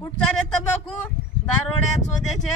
कुठचा रे तंबाखू? दारोड्या चोद्याचे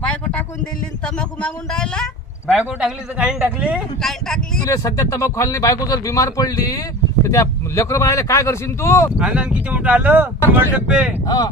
बायको टाकून दिली तंबाखू मागून राहिला. बायको टाकली तर काही टाकली काय टाकली? तुला सध्या तंबाखू खाल्ली बायको जर बिमार पडली तर त्या लेकर बाळाला काय करशील तू? आनंद किती मोठं आलं 100 टप्पे.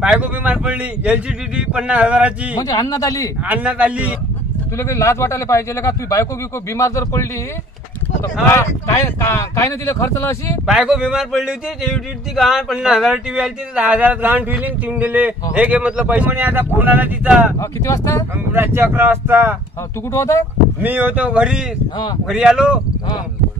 बायको बिमार पडली LCDD 50,000ची म्हणजे अन्नात आणण्यात आली. तुला काही लाज वाटायला पाहिजे का? तू बायको बिको बिमार जर पडली तर काय काय नाही तिला खर्चला अशी? बायको बिमार पडली होती ती गहाण 50,000 टीव्ही आली 10,000 गहाण ठेवली ठेवून दिले. हे घे म्हटलं पैसे. म्हणे आता फोन आला तिचा. किती वाजता? रात्री 11 वाजता. तू कुठं होता? मी होतो घरी आलो.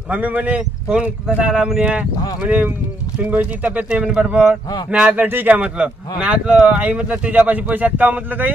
मम्मी म्हणे फोन कसा आला म्हणे सुनबाईची तब्येत नाही म्हणे बरोबर. मी आता ठीक आहे म्हटलं. मी आतलं आई म्हटलं तुझ्यापाशी पैशात का म्हटलं काही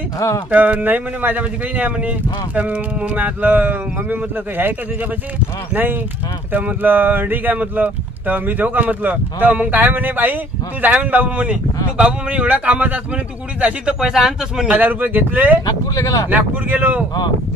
तर नाही म्हणे माझ्यापाशी काही नाही म्हणे. तर मी आतलं मम्मी म्हटलं काही आहे का तुझ्यापाशी? नाही. तर म्हटलं ठीक आहे म्हटलं तर मी जाऊ का म्हटलं. तर मग काय म्हणे बाई तू जाय म्हणे बाबू म्हणे. तू बाबू म्हणे एवढा कामाचाच म्हणे तू कुठे जाशील तर पैसा आणतोस म्हणे. 10,000 रुपये घेतले. नागपूरला गेला? नागपूर गेलो.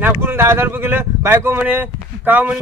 नागपूरून 10,000 रुपये गेलं. बायको म्हणे का म्हणे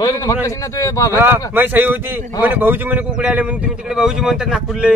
माझी सही होती म्हणे भाऊजी म्हणे कुकडे आले म्हणे तुम्ही तिकडे भाऊजी म्हणतात नागपूरले.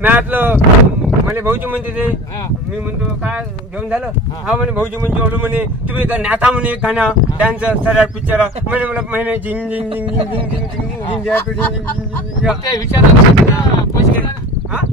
मी आतलं म्हणे भाऊजी म्हणते ते. मी म्हणतो काय घेऊन झालं? हा म्हणे भाऊजी म्हणजे एवढं म्हणे तुम्ही नाथा म्हणे एक गाणं डान्स सराट पिक्चर म्हणे मला महिने झिंग झिंग झिंग झिंग झिंग झिंग झिंग झिंग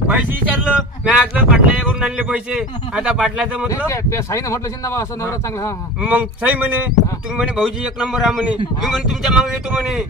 पैसे विचारलं. मी आतलं पाटलाच्या करून आणले पैसे. आता पाटलाचं म्हटलं साईनं म्हटलं ना असं नवरा चांगला. मग सही म्हणे तुम्ही म्हणे भाऊजी एक नंबर हा म्हणे. मी म्हणे तुमच्या मागे येतो म्हणे.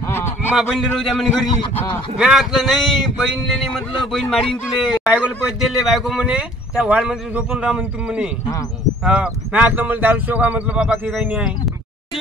मा बहिणी राहू द्या म्हणे घरी. मी आतलं नाही बहीणले नाही म्हटलं बहीण मारीन तुले. बायकोला पैसे दिले. बायको म्हणे त्या वाळ मध्ये झोपून राहा म्हणे तुम्ही म्हणे. मी आतलं मला दारू शोका म्हटलं बाबा की काही नाही आहे.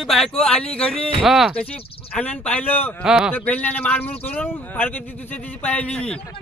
बायको आली घरी कशी आनंद पाहिलं तर बेलण्याने मारमूर करून पालखी दुसऱ्या दिवशी पाहिली.